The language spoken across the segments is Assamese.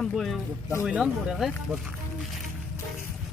এখন বই ল'ম বঢ়িয়াকে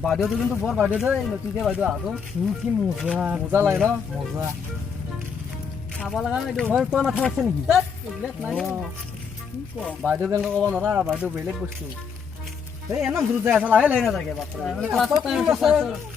বাইদেউটো কিন্তু বৰ বাইদেউ দেই নতুনকৈ বাইদেউ আহো কি মজা মজা লাগে ন মজা চাব লগা বাইদেউ তই মাথা মাৰিছে নেকি এইবিলাক নাই কি ক বাইদেউ কেনেকৈ ক'ব নোৱাৰা বাইদেউ বেলেগ বস্তু এই এনে দূৰত যাই আছে লাহে লাহে নাথাকে ক্লাছত টাইম আছে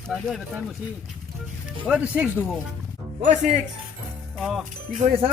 বাইদেউ আহিব টাইম হৈছে ঐ তোৰ 6 দিব ঐ 6 অঁ কি কৰি আছা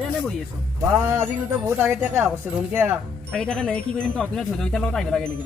এই এনেই বহি আছোঁ বা আজিকালিতো বহুত আগতীয়াকৈ আহিছে ধমকীয়া আগেটাকে নাই কি কৰিম তহঁতে ধুদৈতাৰ লগত আহিব লাগে নেকি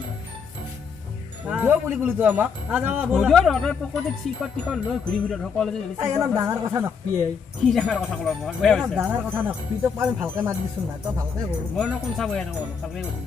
ভিডিঅ' বুলি ক'লি তো আমাক তহঁতৰ পকেটত চিকট টিকট লৈ ঘূৰি ঘূৰি ধৰ কলেজত ইমান ডাঙৰ কথা নকবি কি ডাঙৰ কথা ক'লো মই বেয়া হৈছে ডাঙৰ কথা নকবি তোক আমি ভালকৈ মাত দিছোঁ নাই তই ভালকৈ কৰো মই ন কোন চাব ইয়াতে ক'লো ভালকৈ কৈছোঁ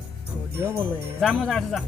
ভিডিঅ' বোলে যাম মই যাই আছোঁ যা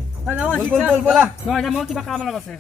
বল বলা নহয় মোৰ কিবা কাম অলপ আছে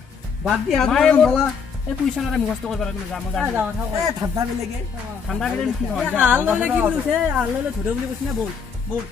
বাদ দি হাত মায়ে বলা এই কুৱেশ্যন এটা মুখস্থ কৰিব লাগে তুমি যাম মই যাই ঠাণ্ডা বেলেগে ঠাণ্ডা কেইদিন কি হয় কি বুলিছে আললে ধুৰে বুলি কৈছি না বল বল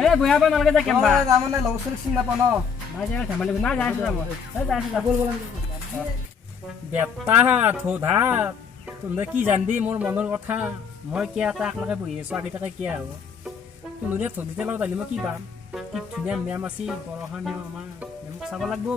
এই বয়া বা নালাগে যা কেম্বা তাৰমানে লগ চলি চিনি নাপাওঁ ন নাই যাই ধেমালি নাই যাই আছোঁ যা মই যাই আছোঁ যা বল বল বেটা থোধা তুমি কি জানবি মোৰ মনৰ কথা মই কিয় এটা একলাগে বহি আছোঁ আগেটাকে কিয় হ'ব তুমি থদিতে লগত আহিলে মই কি পাম কি ধুনীয়া মেম আছিল বৰষা মেম আমাৰ মেমক চাব লাগিব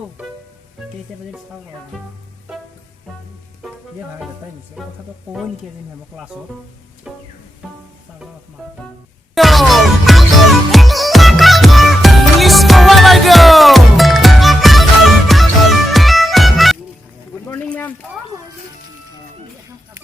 কেইটা বাজিত চাওঁ দিয়ে ভাই বেটাই নিছে কথাটো কওঁ নেকি আজি মেমৰ ক্লাছত গুড মৰ্ণিং মেম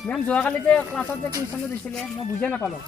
মেম যোৱাকালি যে ক্লাছত যে কুৱেশ্যনটো দিছিলে মই বুজিয়ে নাপালোঁ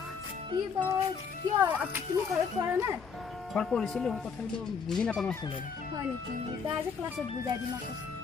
ঘৰত পঢ়িছিলোঁ সেই কথাটো বুজি নাপালোঁ আচলতে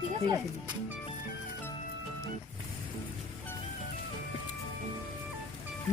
ঠিক আছে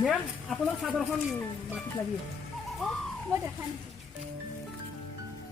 মেম আপোনাৰ চাদৰখন মাটিত লাগি আছে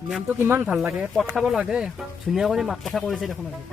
মেমটো কিমান ভাল লাগে পঠাব লাগে ধুনীয়া কৰি মাত কথা কৰিছে দেখোন আজি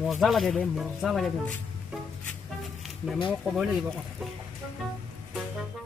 মজা লাগে বে মজা লাগে বে মেমক ক'বই লাগিব কথা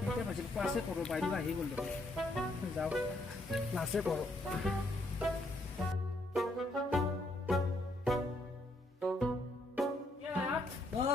এতিয়া ভাবিছিলোঁ ক্লাছে কৰোঁ বাইদেউ আহি গ'ল যাওঁ ক্লাছে কৰোঁ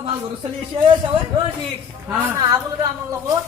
ভাল ঘৰ চলি আছে আমাৰ লগত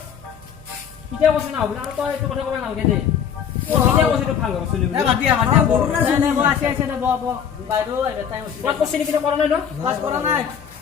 কেতিয়া কৈছে না হ'বলে আৰু তই এইটো কথা ক'ব নালাগে দেই কেতিয়া কৈছে ভাল ঘৰ চলি ক্লাছ কৰিছে নেকি কৰা নাই ন ক্লাছ কৰা নাই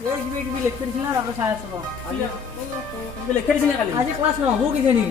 এই কিবা কিবি লেকচাৰ দিছিল না তাকে চাই আছো লেকচাৰ দিছিলে কালি আজি ক্লাছ নহ'ব কিজানি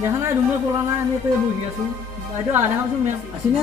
দেখা নাই ৰুমে পঢ়া নাই আমি এতিয়া বহি আছো বাইদেউ আহে দেখাচোন মেম আছে নে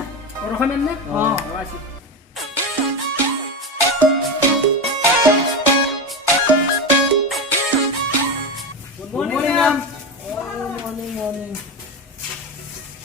ৰখা মেম নে অঁ আছে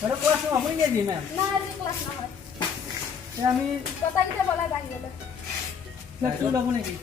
Pero kelas apa ini di mem? Nah, di kelas nah. Kami Kata kita boleh bagi dulu. kelas sudah punya ki.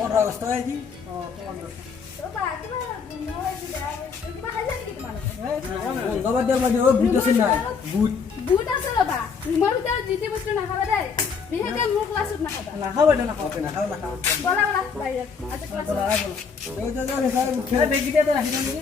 Oh, August aja ji. Oh, August. Coba kita mulai sudah. Kita aja gitu mana? Enggak ada oh buta senai. Buta sih ba. Rumah kita jadi betul nak apa deh? Biar dia mau kelas sudah nak apa? Nah, kau ada nak apa? Nah, kau nak apa? Bola bayar. Ada kelas. Yo jangan saya. Saya bagi dia dah ini.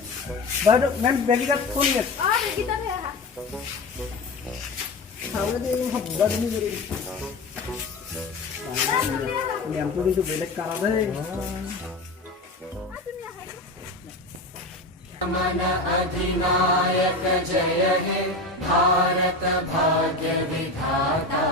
Baru mem bagi dia phone ya. Oh, kita deh. Tahu dia yang buka ini jadi. Mem tu itu belek cara deh. मन अधिनायक जय हे भारत भाग्य विधाता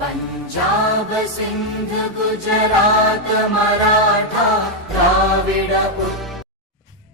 Punjab Sindh Gujarat Maratha Dravida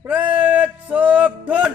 Red Sokdun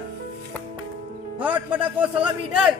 Bharat Mata ko salami deh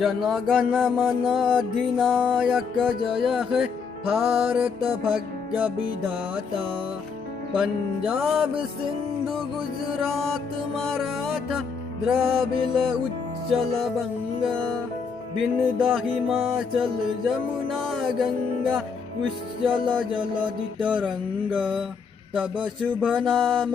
Jana Gana Mana Adhinayak Jaya He Bharat Bhagya Vidhata Punjab Sindhu Gujarat Maratha Dravida Uchala Banga Binda Himachal Jamuna Ganga Uchala Jaladi Taranga तब शुभ नाम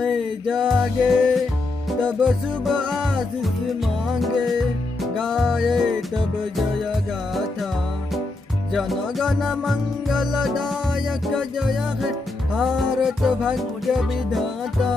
जागे तब शुभ आशीष मांगे गाये तब जय गाथा जन गण मंगलदायक जय हे भारत भाग्य विधाता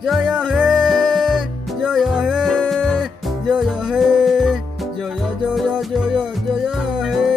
जय हे जय हे जय हे जय जय जय जय हे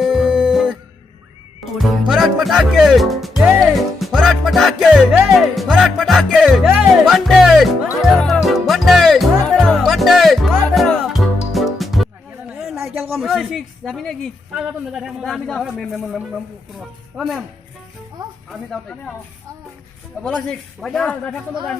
भारत माता के भारत माता के भारत माता के वंदे वंदे वंदे কম ঐ হৈছে চিক্স যাবি নেকি আমি যাওঁ অ মেম অ আমি যাওঁতে অ বলা চিক্স বাইদেউ যাই থাকোঁ যা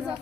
যা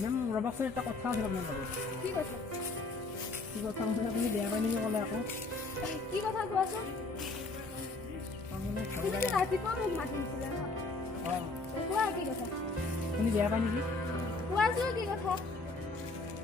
মেম ৰ'বকচোন এটা কথা আছিল আপোনাৰ লগত কি কথা কি কথা কৈছে আপুনি বেয়া পাই নেকি ক'লে আকৌ কি কথা কোৱাচোন তুমি যে ৰাতিপুৱা মোক মাতিছিলে ন অঁ কোৱা কি কথা আপুনি বেয়া পায় নেকি কোৱাচোন কি কথা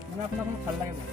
মানে আপোনাক মোক ভাল লাগে মোক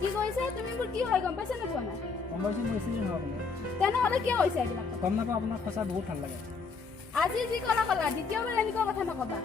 কি কৈছে তুমি মোৰ কি হয় গম পাইছা নে পোৱা নাই গম পাইছোঁ মই চিনি নহয় আপুনি তেনেহ'লে কিয় কৈছা এইবিলাক কথা? গম নাপাওঁ আপোনাক সঁচা বহুত ভাল লাগে আজি যি ক'লা দ্বিতীয়বাৰ এনেকুৱা কথা নক'বা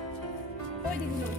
কৈ দিবি মই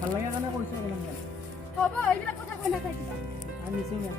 ভাল লাগে কাৰণে কৈছোঁ আপোনাক মেম হ'ব এইবিলাক কথা কৈ নাথাকিবা আমি নিছোঁ মেম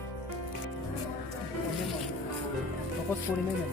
নকচ কৰিমেই মেম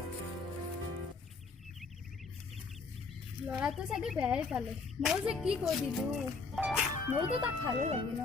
ল'ৰাটো চাগে বেয়াই পালে মই যে কি কৈ দিলো মোৰতো তাক ভালো লাগে ন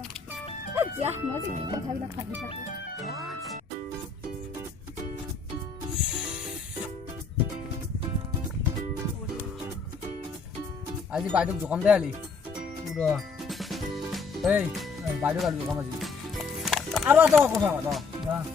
যা মই যে কি কথাবিলাক ভাবি থাকোঁ আজি বাইদেউক জোকাম দে আলি এই বাইদেউক আলি জোকাম আজি আৰু এটা কথা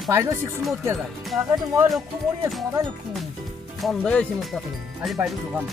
বাইদেউ চিক্সু মত কিয় যায় তাকেতো মই লক্ষ্য কৰি আছোঁ সদায় লক্ষ্য কৰি আছোঁ সন্দেহ হৈছে মোৰ তাতে আজি বাইদেউক জোকাম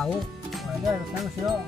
আহো বাইদেউ আৰু চাই গৈছে অঁ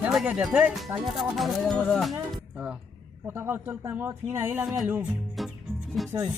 কেনেকৈ দিয়া থে কালি এটা কথা পতাকা উত্তোলন টাইমত সি নাহিল আমি আহিলোঁ চিক্স হৈ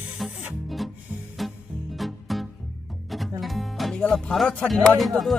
কালি গেলা ভাৰত স্বাধীনতা দিনটোতো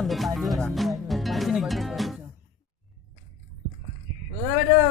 বাইদেউ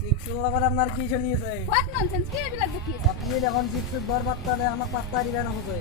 চিক্সুৰ লগত আপোনাৰ কি চলি আছে হোৱাট ননচেন্স কি এইবিলাক বকি আছে আপুনি দেখোন চিক্সুত বৰ পাত্তা দিয়ে আমাক পাত্তা দিবা নোখোজে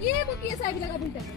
কি বকি আছে এইবিলাক আপুনি তাকে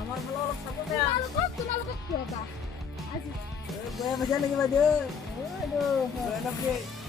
আমাৰ ফালে অলপ চাব দে তোমালোকক খুৱাবা আজি বেয়া পাইছা নেকি বাইদেউ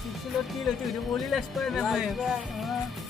চিক্সুলত কি লৈছোঁ সেইটো বলি লাজ কৰে মেমে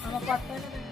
আমাক পাত্তাই নাপায়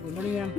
গুড মৰ্ণিং মেম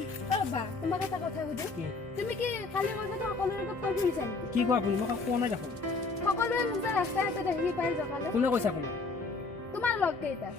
বা তোমাক এটা কথা সুধো কি? তুমি কি কালি বজাতে সকলোৰে লগত কৈ ফুৰিছা নেকি কি কোৱা আপুনি মই কোৱা নাই দেখোন সকলোৱে মোক যে ৰাস্তাই ৰাস্তাই দেখি পাই জগালে কোনে কৈছে আপুনি তোমাৰ লগ কেইটা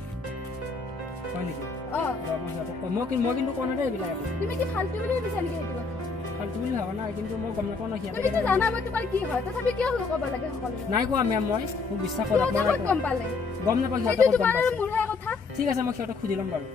হয় নেকি অ মই সিহঁতক কওঁ। মই কিন্তু কোৱা নাই দেই এইবিলাক একো তুমি কি ফাল্টু বুলি ভাবিছা নেকি সেইটো কথা ফাল্টু বুলি ভাবা নাই কিন্তু মই গম নাপাওঁ ন সিহঁতে তুমিতো জানা মই তোমাৰ কি হয় তথাপি কিয় ক'ব লাগে সকলোৰে নাই কোৱা মেম মই মোক বিশ্বাস কৰক সিহঁতে মই ক'ত গম পালে গম নাপাওঁ সেইটো সিহঁতে ক'ত গম তোমাৰ আৰু পাইছে মোৰহে কথা ঠিক আছে মই সিহঁতক সুধি ল'ম বাৰু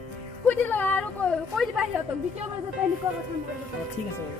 সুধি লোৱা আৰু কৈ দিবা সিহঁতক দ্বিতীয়বাৰ যাতে এনেকুৱা কথা নকৰিব অঁ, ঠিক আছে বাৰু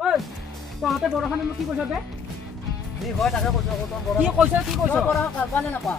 ঐ তহঁতে বৰষুণে মোক কি কৈছ বে যি হয় তাকে কৈছোঁ কি কৈছ কি কৈছ কাৰণে নাপা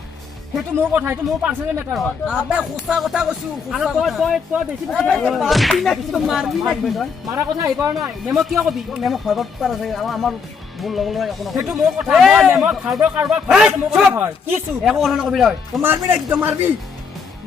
সেইটো মোৰ কথা এইটো মোৰ পাৰ্চনেল মেটাৰ হয় আবে সঁচা কথা কৈছোঁ আৰু তই বেছি মাৰা কথা আহি পৰা নাই মেমক কিয় কবি মেমক ভয় পাৰ আছে আমাৰ ভুল ল'বলৈ একো সেইটো মোৰ কথা মই মেমক কাৰোবাৰ সেইটো মোৰ কথা হয় কি চু একো কথা নকবি তই তই মাৰবি নেকি তই মাৰবি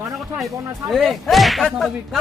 মাৰা কথা আহি পৰা নাই চাওঁ এই কাট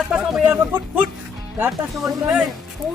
টাচ নকবি ইয়াৰ ফুট ফুট কাট টাচ নকবি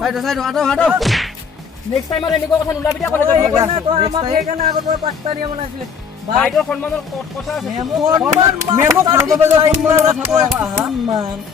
চাইড হাটো নেক্সট টাইম আৰু এনেকুৱা কথা নোলাবি দিয়া ক'লে সেইকাৰণে আগত মই পাত্তা দিয়া বনাইছিলে বাইদেউৰ সন্মানৰ কথা আছে মেমক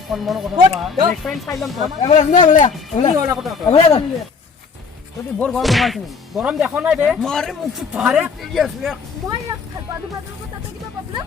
সন্মানৰ কথা নেক্সট টাইম চাই ল'ম তই কি হ'ল আকৌ তই যদি বৰ গৰম নহয় গৰম দেখা নাই বে মাৰে মুখ আৰে মই ইয়াক ভাল পাওঁ তোমাৰ লগত তাতে কিবা প্ৰব্লেম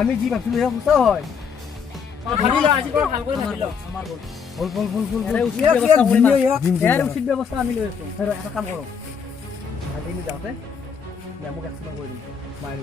আমি যি ভাবিছিলো সেয়া সঁচা হয় ভাবি ল আজি পৰা ভালকৈ ভাবি ল আমাৰ ভুল ভুল ইয়াৰ উচিত ব্যৱস্থা আমি লৈ আছোঁ এটা কাম কৰোঁ আজি আমি যাওঁতে মেমক এক্সপ্লেইন কৰি দিম মাৰি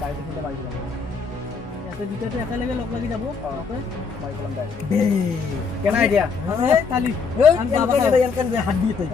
গাড়ীটো খুন্দা মাৰি দিম ইয়াতে দুটাটো একেলগে লগ লাগি যাব মাৰি পেলাম গাড়ী কেনে আইডিয়া কালি হাত দি তই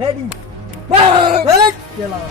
ৰেডি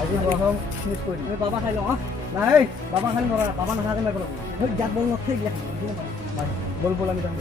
আজি প্ৰথম ফিনিছ কৰি দিম বাবা খাই লওঁ নাই বাবা খালি নকৰা বাবা নাথাকে মাৰিব লাগিব ইয়াত বল নথাকে দিয়া বল বল আমি যাম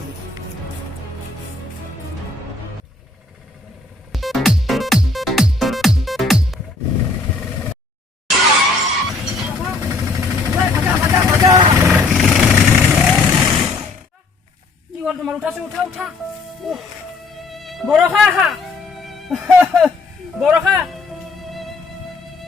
কি হ'ল তোমাৰ উঠাচোন উঠা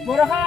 বৰষা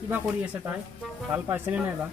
কিবা কৰি আছে তাই ভাল পাইছেনে নাই বা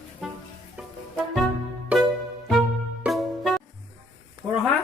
বৰষা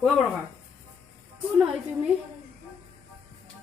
বৰষা কোন হয় তুমি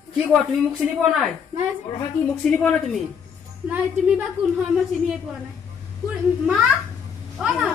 কি কোৱা তুমি মোক চিনি পোৱা নাই নাই বৰষা কি মোক চিনি পোৱা নাই তুমি নাই তুমি বা কোন হয় মই চিনিয়ে পোৱা নাই মা অ মা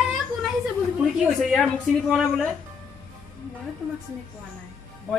এই কোন আহিছে বুজি তুমি কি হৈছে ইয়াৰ মোক চিনি পোৱা নাই বোলে মই তোমাক চিনি পোৱা নাই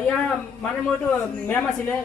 ইয়াৰ মানে মইতো মেম আছিলে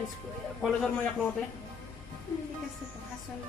কলেজত মই এক লগতে ঠিক আছে বহাচোন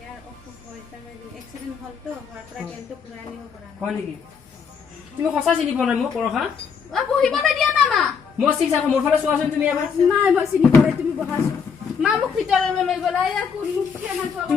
ইয়াৰ অসুখ হয় তাৰমানে এক্সিডেণ্ট হ'লতো হোৱাৰ পৰা জ্ঞানটো ঘূৰাই আনিব পৰা নাই হয় নেকি তুমি সঁচা চিনি পোৱা নাই মোক পৰখা অ বহিবলৈ দিয়া না মা মই ঠিক আছে মোৰ ফালে চোৱাচোন তুমি এবাৰ নাই মই চিনি পোৱা নাই তুমি বহাচোন মা মোক ভিতৰলৈ লৈ গ'লা এয়া কোন মোক কেনে তুমি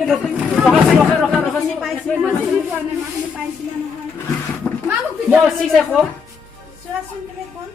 ৰখাচোন মই চিনি পোৱা নাই মা তুমি পাইছিলা নহয় মা মোক মই ভিতৰলৈ ঠিক আছে চোৱাচোন তুমি কোন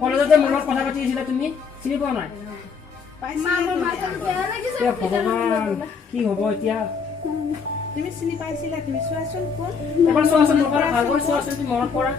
কলেজতে মোৰ লগত কথা পাতি আছিলা তুমি চিনি পোৱা নাই মা মোৰ মাথাটো বেয়া লাগিছে এ ভগৱান কি হ'ব এতিয়া তুমি চিনি পাইছিলা তুমি চোৱাচোন কোন এবাৰ চোৱাচোন মোৰ পৰা ভালকৈ চোৱাচোন তুমি মনত কৰা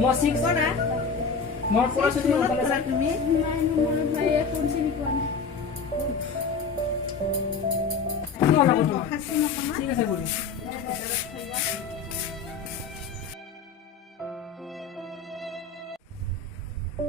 মই ঠিক কৰা মনত কৰাচোন তুমি মনত অকলে কৰা তুমি নাই মোৰ ভাইয়ে কোন চিনি পোৱা নাই কি হ'ল আকৌ তোমাৰ বহাচোন অকণমান ঠিক আছে বুঢ়ী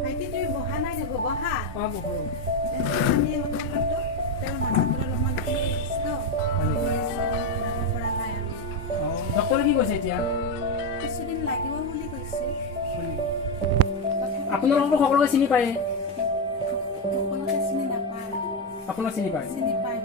ভাইটি তুমি বহা নাই দেখো বহা অঁ বহু আমি অলপমানতো তেওঁৰ মাথাটো অলপমান কষ্ট পৰা নাই আমি ডক্টৰে কি কৈছে এতিয়া কিছুদিন লাগিব বুলি কৈছে আপোনালোকতো সকলোকে চিনি পায় সকলোকে চিনি নাপায় আপোনাক চিনি পায় চিনি পাই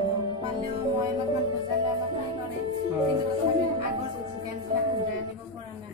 পালেও মই অলপমান বুজালে অলপ হেৰি কৰে কিন্তু তথাপিও আগৰ জ্ঞানবিলাক ঘূৰাই আনিব পৰা নাই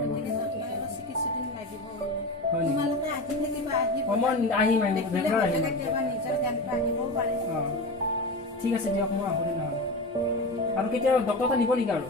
গতিকে ডক্টৰে কৈছে কিছুদিন লাগিব বোলে হয় নেকি তোমালোকে আহি থাকিবা আহিব অঁ মই আহিম দেখিলে ৰেগুলাৰ আহিম কেতিয়াবা নিজৰ জ্ঞানটো আহিবও পাৰে অঁ ঠিক আছে দিয়ক মই আহোঁ নহ'লে আৰু কেতিয়া ডক্টৰ তাত নিব নেকি আৰু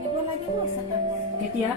নিব লাগিব চেকআপত কেতিয়া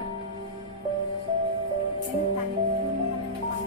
এনে তাৰিখটো মানে নাপাওঁ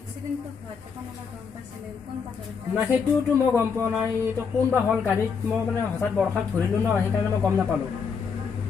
এক্সিডেণ্টটো হয়তো কোনোবা গম পাইছিলে কোন বাতৰিত নাই সেইটোতো মই গম পোৱা নাই এইটো কোনবা হ'ল গাড়ীত মই মানে হঠাৎ বৰষাত ধৰিলোঁ ন সেইকাৰণে মই গম নাপালোঁ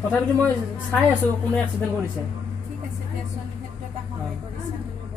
তথাপিতো মই চাই আছোঁ কোনে এক্সিডেণ্ট কৰিছে ঠিক আছে দিয়াচোন সেইটো এটা সহায় কৰিছা তুমি বহুত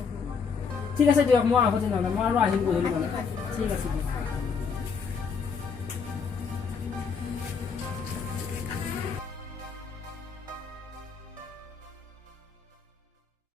ঠিক আছে দিয়ক মই আহোঁ নহ'লে মই আৰু আহিম গধূলি মানে ঠিক আছে দিয়ক